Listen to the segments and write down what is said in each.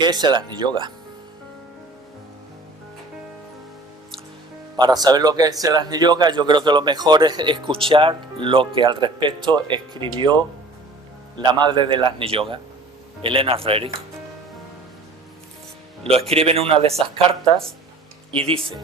¿Qué es el Agni Yoga? Para saber lo que es el Agni Yoga, yo creo que lo mejor es escuchar lo que al respecto escribió la madre del Agni Yoga, Helena Rering. Lo escribe en una de esas cartas y dice: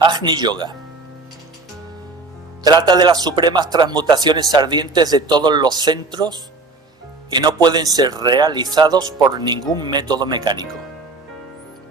Agni Yoga trata de las supremas transmutaciones ardientes de todos los centros que no pueden ser realizados por ningún método mecánico,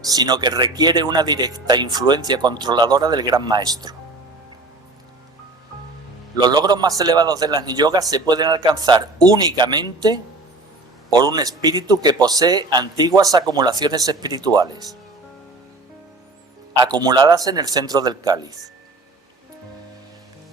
sino que requiere una directa influencia controladora del Gran Maestro. Los logros más elevados del Agni Yoga se pueden alcanzar únicamente por un espíritu que posee antiguas acumulaciones espirituales, acumuladas en el centro del cáliz.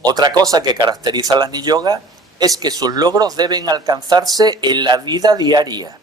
Otra cosa que caracteriza al Agni Yoga es que sus logros deben alcanzarse en la vida diaria,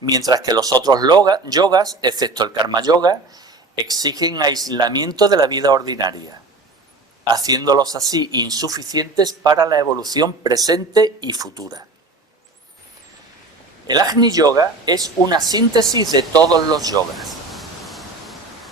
mientras que los otros yogas, excepto el Karma Yoga, exigen aislamiento de la vida ordinaria, haciéndolos así insuficientes para la evolución presente y futura. El Agni Yoga es una síntesis de todos los yogas.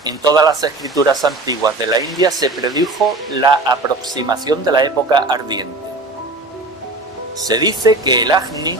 En todas las escrituras antiguas de la India se predijo la aproximación de la época ardiente. Se dice que el Agni,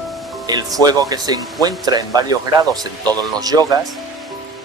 el fuego que se encuentra en varios grados en todos los yogas,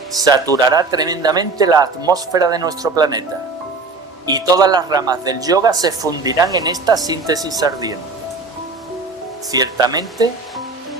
saturará tremendamente la atmósfera de nuestro planeta y todas las ramas del yoga se fundirán en esta síntesis ardiente. Ciertamente,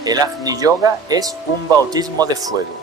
el Agni Yoga es un bautismo de fuego.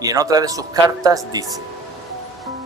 Y en otra de sus cartas dice: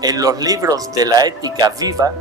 en los libros de la ética viva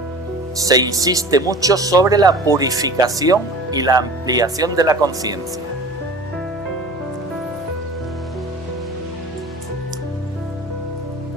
se insiste mucho sobre la purificación y la ampliación de la conciencia.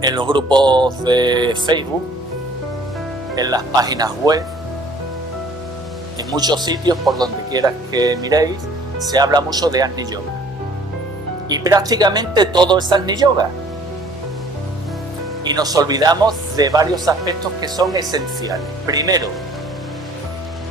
En los grupos de Facebook, en las páginas web, en muchos sitios, por donde quieras que miréis, se habla mucho de Agni Yoga. Y prácticamente todo es Agni Yoga. Y nos olvidamos de varios aspectos que son esenciales. Primero,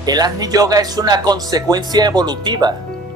el Agni Yoga es una consecuencia evolutiva.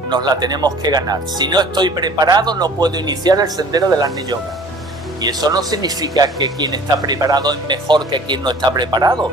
Nos la tenemos que ganar. Si no estoy preparado, no puedo iniciar el sendero del Agni Yoga. Y eso no significa que quien está preparado es mejor que quien no está preparado.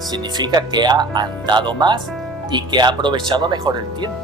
Significa que ha andado más y que ha aprovechado mejor el tiempo.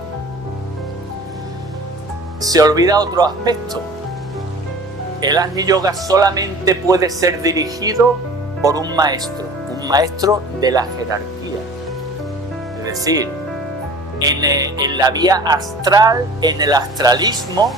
Se olvida otro aspecto. El Agni Yoga solamente puede ser dirigido por un maestro de la jerarquía. Es decir, en la vía astral, en el astralismo,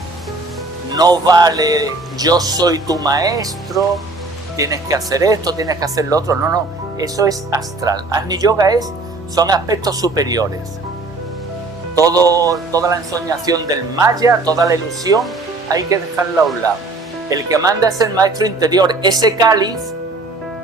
no vale yo soy tu maestro, tienes que hacer esto, tienes que hacer lo otro. No, eso es astral. Agni Yoga son aspectos superiores. Toda la ensoñación del maya, toda la ilusión, hay que dejarla a un lado. El que manda es el maestro interior, ese cáliz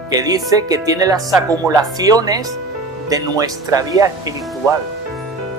que dice que tiene las acumulaciones de nuestra vía espiritual,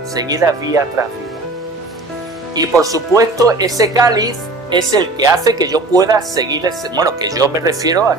seguida vía tras vía. Y por supuesto, ese cáliz es el que hace que yo pueda seguir, que yo me refiero a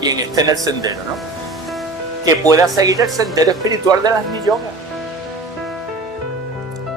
quien esté en el sendero, ¿no? Que pueda seguir el sendero espiritual del Agni Yoga.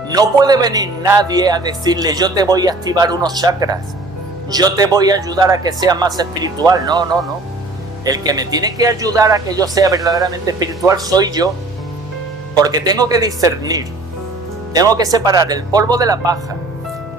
No puede venir nadie a decirle: yo te voy a activar unos chakras, yo te voy a ayudar a que seas más espiritual. No. El que me tiene que ayudar a que yo sea verdaderamente espiritual soy yo, porque tengo que discernir, tengo que separar el polvo de la paja,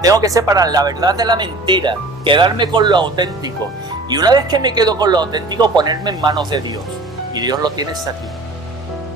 tengo que separar la verdad de la mentira, quedarme con lo auténtico, y una vez que me quedo con lo auténtico, ponerme en manos de Dios, y Dios lo tienes aquí,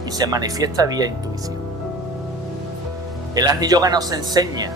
y se manifiesta vía intuición. El Agni Yoga nos enseña.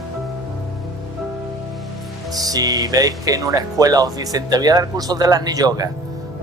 Si veis que en una escuela os dicen: te voy a dar cursos del Agni Yoga,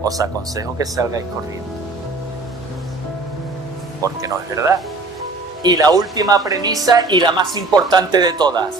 os aconsejo que salgáis corriendo, porque no es verdad. Y la última premisa y la más importante de todas: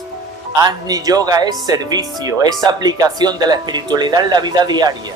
Agni Yoga es servicio, es aplicación de la espiritualidad en la vida diaria.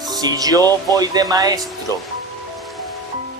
Si yo voy de maestro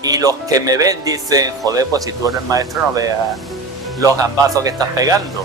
y los que me ven dicen: joder, pues si tú eres maestro no veas los gambazos que estás pegando,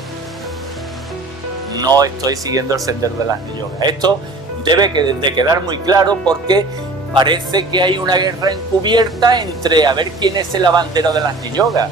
no estoy siguiendo el sendero del Agni Yoga. Esto debe de quedar muy claro, porque parece que hay una guerra encubierta entre a ver quién es el abandero del Agni Yoga.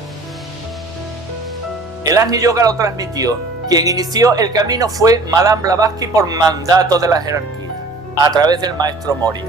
El Agni Yoga lo transmitió. Quien inició el camino fue Madame Blavatsky por mandato de la jerarquía, a través del maestro Moria.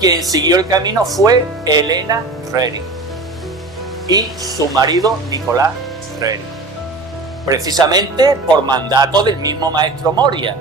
Quien siguió el camino fue Elena Rering y su marido Nicolás Rering, precisamente por mandato del mismo maestro Moria.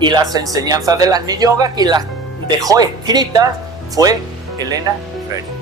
Y las enseñanzas del Agni Yoga, quien las dejó escritas, fue Elena Rering.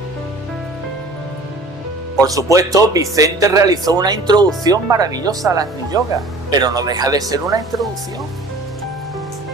Por supuesto, Vicente realizó una introducción maravillosa al Agni Yoga, pero no deja de ser una introducción.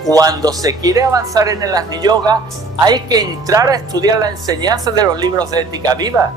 Cuando se quiere avanzar en el Agni Yoga, hay que entrar a estudiar la enseñanza de los libros de ética viva.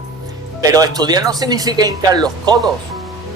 Pero estudiar no significa hincar los codos.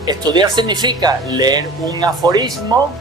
Estudiar significa leer un aforismo,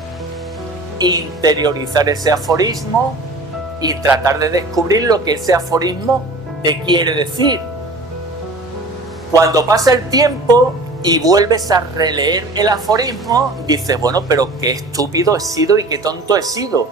interiorizar ese aforismo y tratar de descubrir lo que ese aforismo te quiere decir. Cuando pasa el tiempo y vuelves a releer el aforismo, dices, bueno, pero qué estúpido he sido y qué tonto he sido.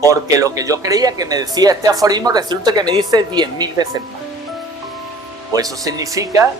Porque lo que yo creía que me decía este aforismo resulta que me dice 10.000 veces más. Pues eso significa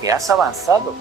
que has avanzado.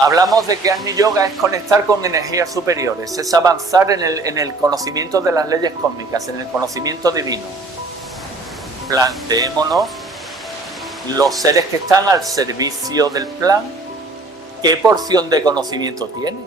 Hablamos de que Agni Yoga es conectar con energías superiores, es avanzar en el conocimiento de las leyes cósmicas, en el conocimiento divino. Planteémonos los seres que están al servicio del plan, ¿qué porción de conocimiento tienen?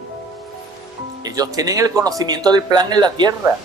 Ellos tienen el conocimiento del plan en la Tierra,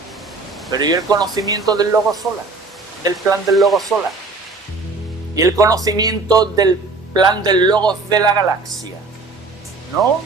pero ¿y el conocimiento del Logo Solar? Del plan del Logo Solar. ¿Y el conocimiento del plan del Logos de la galaxia? ¿No?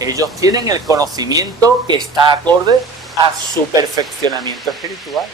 Ellos tienen el conocimiento que está acorde a su perfeccionamiento espiritual.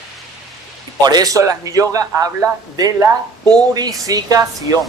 Y por eso el Agni Yoga habla de la purificación,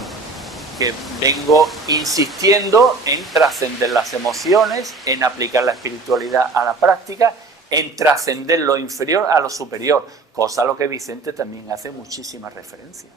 que vengo insistiendo en trascender las emociones, en aplicar la espiritualidad a la práctica, en trascender lo inferior a lo superior, cosa a lo que Vicente también hace muchísima referencia.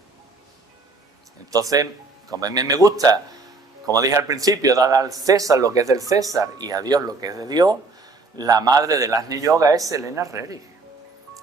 Entonces, como a mí me gusta, como dije al principio, dar al César lo que es del César y a Dios lo que es de Dios, la madre del Agni Yoga es Elena Rering.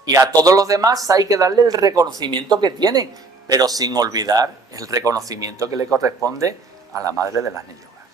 Y a todos los demás hay que darle el reconocimiento que tienen, pero sin olvidar el reconocimiento que le corresponde a la madre del Agni Yoga.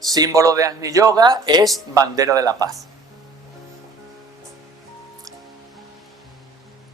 Símbolo de Agni Yoga es bandera de la paz.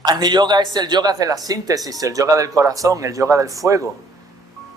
Agni Yoga es el yoga de la síntesis, el yoga del corazón, el yoga del fuego.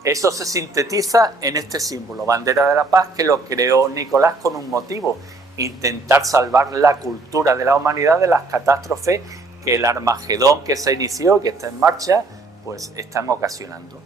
Eso se sintetiza en este símbolo, bandera de la paz, que lo creó Nicolás con un motivo: intentar salvar la cultura de la humanidad de las catástrofes que el Armagedón que se inició, que está en marcha, pues están ocasionando.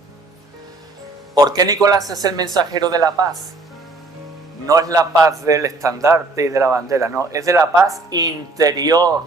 ¿Por qué Nicolás es el mensajero de la paz? No es la paz del estandarte y de la bandera, no, es de la paz interior,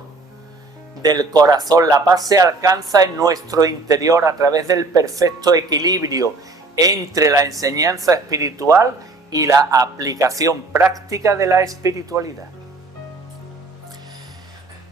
del corazón. La paz se alcanza en nuestro interior a través del perfecto equilibrio entre la enseñanza espiritual y la aplicación práctica de la espiritualidad.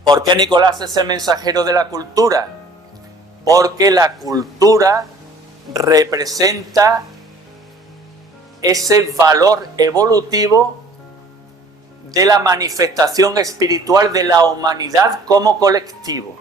¿Por qué Nicolás es el mensajero de la cultura? Porque la cultura representa ese valor evolutivo de la manifestación espiritual de la humanidad como colectivo.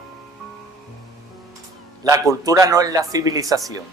La cultura no es la civilización,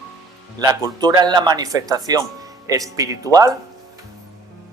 la cultura es la manifestación espiritual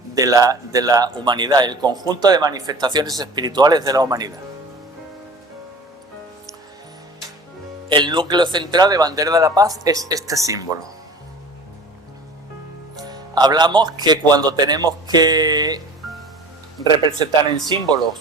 de la humanidad, el conjunto de manifestaciones espirituales de la humanidad. El núcleo central de Bandera de la Paz es este símbolo. Hablamos que cuando tenemos que representar en símbolos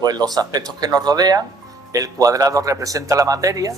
pues los aspectos que nos rodean, el cuadrado representa la materia,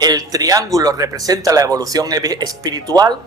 el triángulo representa la evolución espiritual,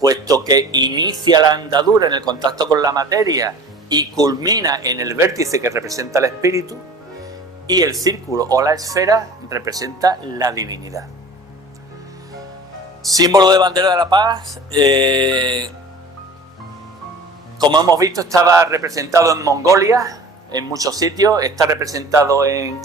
puesto que inicia la andadura en el contacto con la materia y culmina en el vértice que representa el espíritu, y el círculo o la esfera representa la divinidad. Símbolo de Bandera de la Paz, como hemos visto, estaba representado en Mongolia, en muchos sitios, está representado en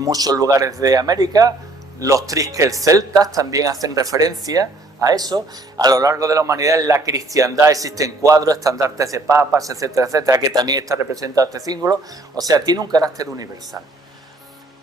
muchos lugares de América. Los trisques celtas también hacen referencia a eso. A lo largo de la humanidad, en la cristiandad existen cuadros, estandartes de papas, etcétera, etcétera, que también está representado este símbolo. O sea, tiene un carácter universal.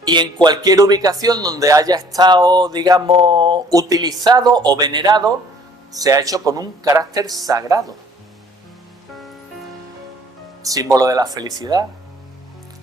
y en cualquier ubicación donde haya estado, digamos, utilizado o venerado, se ha hecho con un carácter sagrado. Símbolo de la felicidad,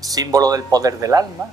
símbolo del poder del alma,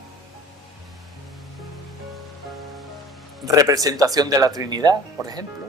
representación de la Trinidad, por ejemplo.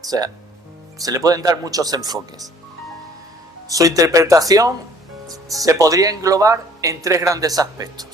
O sea, se le pueden dar muchos enfoques. Su interpretación se podría englobar en tres grandes aspectos.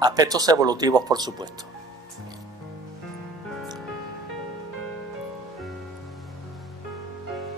Aspectos evolutivos, por supuesto.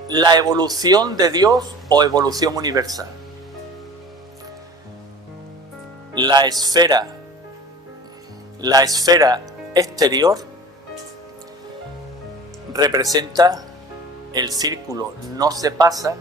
La evolución de Dios o evolución universal. La esfera exterior representa el círculo no se pasa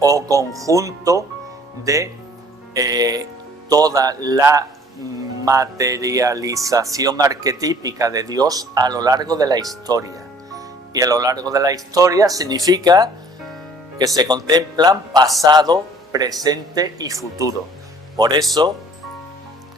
o conjunto de toda la materialización arquetípica de Dios a lo largo de la historia. Y a lo largo de la historia significa que se contemplan pasado, presente y futuro. Por eso,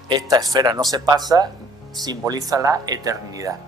esta esfera no se pasa simboliza la eternidad.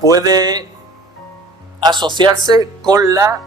Puede asociarse con la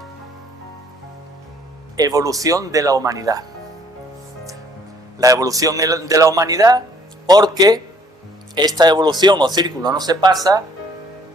evolución de la humanidad. La evolución de la humanidad, porque esta evolución o círculo no se pasa,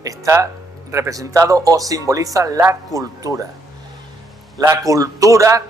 está representado o simboliza la cultura. La cultura,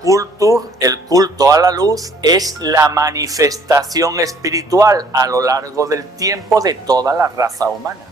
el culto a la luz, es la manifestación espiritual a lo largo del tiempo de toda la raza humana.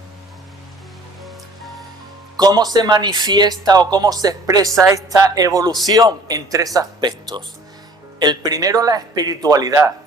¿Cómo se manifiesta o cómo se expresa esta evolución? En tres aspectos. El primero, la espiritualidad.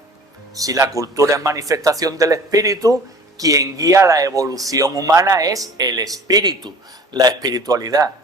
Si la cultura es manifestación del espíritu, quien guía la evolución humana es el espíritu, la espiritualidad.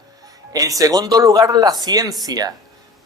En segundo lugar, la ciencia,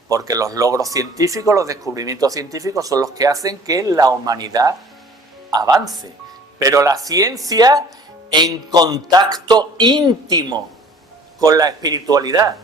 porque los logros científicos, los descubrimientos científicos son los que hacen que la humanidad avance. Pero la ciencia en contacto íntimo con la espiritualidad.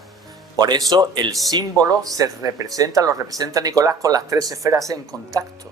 Por eso el símbolo lo representa Nicolás con las tres esferas en contacto.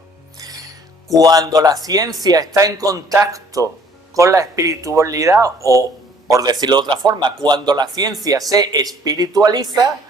Cuando la ciencia está en contacto con la espiritualidad, o por decirlo de otra forma, cuando la ciencia se espiritualiza,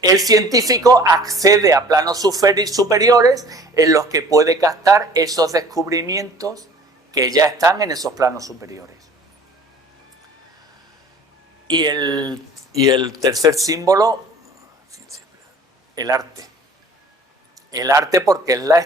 el científico accede a planos superiores en los que puede captar esos descubrimientos que ya están en esos planos superiores. Y el tercer símbolo, el arte. El arte porque es la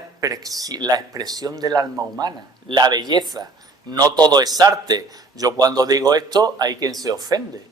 expresión del alma humana, la belleza. No todo es arte. Yo cuando digo esto, hay quien se ofende.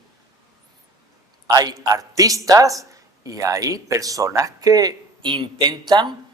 Hay artistas y hay personas que intentan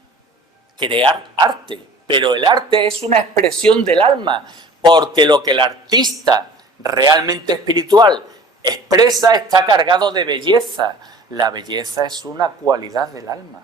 crear arte. Pero el arte es una expresión del alma, porque lo que el artista realmente espiritual expresa está cargado de belleza. La belleza es una cualidad del alma.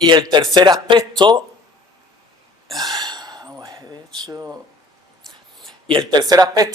Y el tercer aspecto,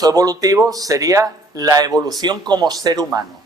evolutivo sería la evolución como ser humano.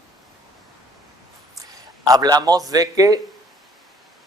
Hablamos de que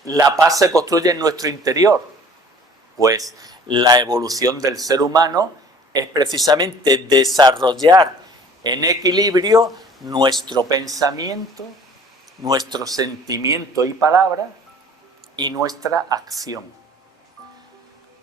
la paz se construye en nuestro interior. Pues la evolución del ser humano es precisamente desarrollar en equilibrio nuestro pensamiento, nuestro sentimiento y palabra y nuestra acción.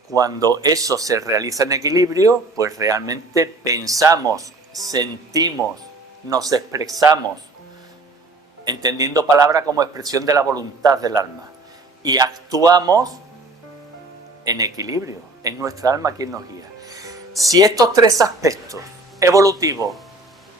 Cuando eso se realiza en equilibrio, pues realmente pensamos, sentimos, nos expresamos, entendiendo palabra como expresión de la voluntad del alma, y actuamos en equilibrio, es nuestra alma quien nos guía. Si estos tres aspectos evolutivos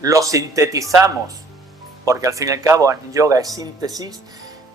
los sintetizamos, porque al fin y al cabo en yoga es síntesis,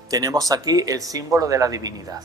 tenemos aquí el símbolo de la divinidad.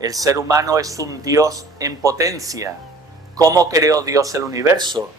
El ser humano es un Dios en potencia. ¿Cómo creó Dios el universo?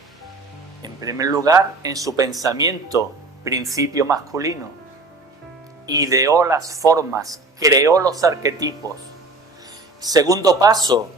En primer lugar, en su pensamiento, principio masculino. Ideó las formas, creó los arquetipos. Segundo paso,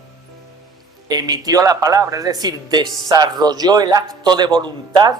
emitió la palabra, es decir, desarrolló el acto de voluntad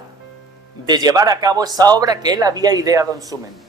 de llevar a cabo esa obra que él había ideado en su mente.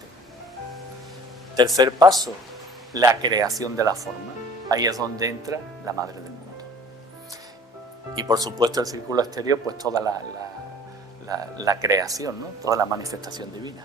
Tercer paso, la creación de la forma. Ahí es donde entra la madre del mundo. Y por supuesto el círculo exterior, pues toda la creación, ¿no? Toda la manifestación divina.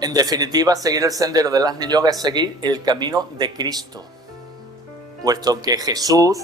En definitiva, seguir el sendero del Agni Yoga es seguir el camino de Cristo, puesto que Jesús,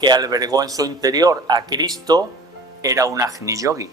que albergó en su interior a Cristo, era un Agni Yogi.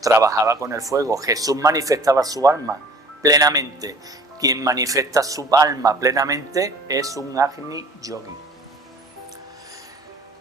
Trabajaba con el fuego. Jesús manifestaba su alma plenamente. Quien manifiesta su alma plenamente es un Agni Yogi.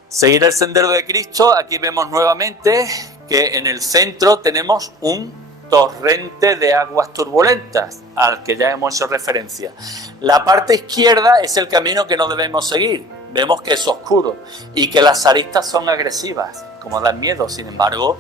Seguir el sendero de Cristo, aquí vemos nuevamente que en el centro tenemos un torrente de aguas turbulentas, al que ya hemos hecho referencia. La parte izquierda es el camino que no debemos seguir. Vemos que es oscuro y que las aristas son agresivas, como dan miedo. Sin embargo,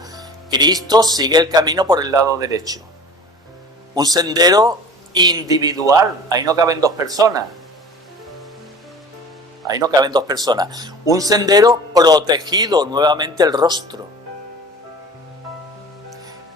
Cristo sigue el camino por el lado derecho. Un sendero individual, ahí no caben dos personas. Ahí no caben dos personas. Un sendero protegido, nuevamente el rostro.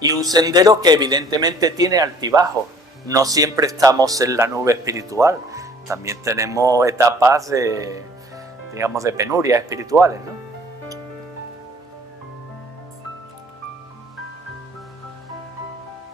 Y un sendero que evidentemente tiene altibajos. No siempre estamos en la nube espiritual. También tenemos etapas de penurias espirituales, ¿no?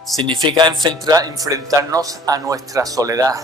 Significa enfrentarnos a nuestra soledad,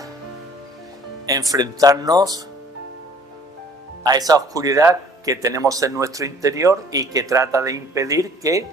enfrentarnos a esa oscuridad que tenemos en nuestro interior y que trata de impedir que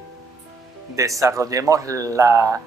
desarrollemos la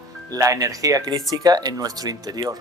energía crística en nuestro interior.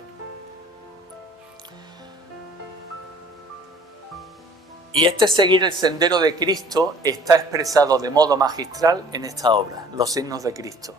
Y este seguir el sendero de Cristo está expresado de modo magistral en esta obra, Los signos de Cristo.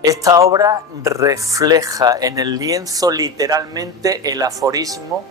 Esta obra refleja en el lienzo literalmente el aforismo,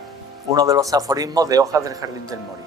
uno de los aforismos de Hojas del Jardín del Moria.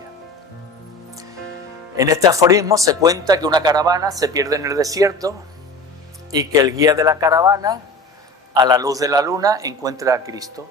En este aforismo se cuenta que una caravana se pierde en el desierto y que el guía de la caravana, a la luz de la luna, encuentra a Cristo.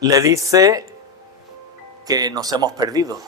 Le dice que nos hemos perdido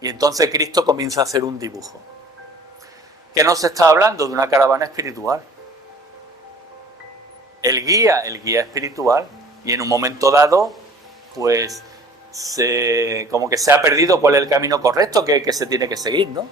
y entonces Cristo comienza a hacer un dibujo. ¿Qué nos está hablando? De una caravana espiritual. El guía espiritual, y en un momento dado, pues, como que se ha perdido cuál es el camino correcto que se tiene que seguir, ¿no?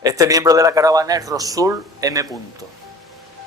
Este miembro de la caravana es Rosul M.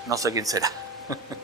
No sé quién será,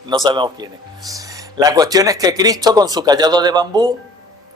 no sabemos quién es. La cuestión es que Cristo, con su cayado de bambú,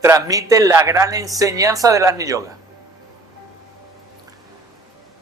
transmite la gran enseñanza del Agni Yoga.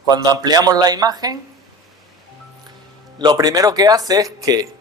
Cuando ampliamos la imagen, lo primero que hace es que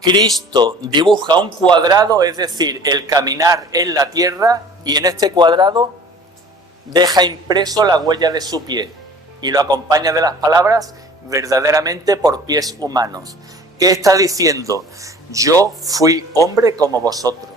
Cristo dibuja un cuadrado, es decir, el caminar en la tierra, y en este cuadrado deja impreso la huella de su pie y lo acompaña de las palabras verdaderamente por pies humanos. ¿Qué está diciendo? Yo fui hombre como vosotros,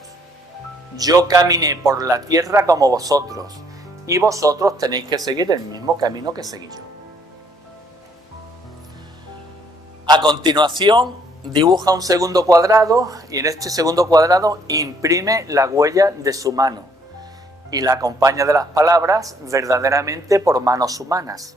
yo caminé por la tierra como vosotros, y vosotros tenéis que seguir el mismo camino que seguí yo. A continuación, dibuja un segundo cuadrado y en este segundo cuadrado imprime la huella de su mano y la acompaña de las palabras verdaderamente por manos humanas.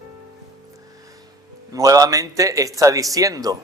Nuevamente está diciendo,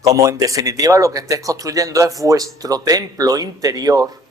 como en definitiva lo que estáis construyendo es vuestro templo interior,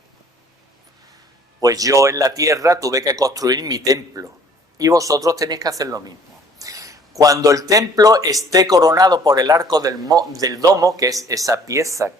pues yo en la tierra tuve que construir mi templo y vosotros tenéis que hacer lo mismo. Cuando el templo esté coronado por el arco del domo, que es esa pieza,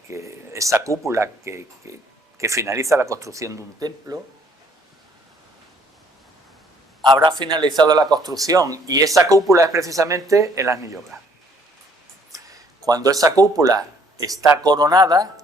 esa cúpula que finaliza la construcción de un templo, habrá finalizado la construcción y esa cúpula es precisamente el Agni Yoga. Cuando esa cúpula está coronada,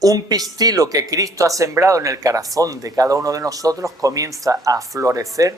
un pistilo que Cristo ha sembrado en el corazón de cada uno de nosotros comienza a florecer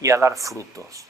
y a dar frutos.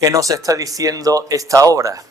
¿Qué nos está diciendo esta obra?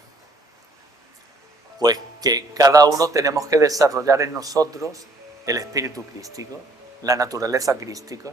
Pues que cada uno tenemos que desarrollar en nosotros el espíritu crístico, la naturaleza crística.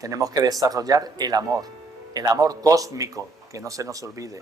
Tenemos que desarrollar el amor cósmico, que no se nos olvide.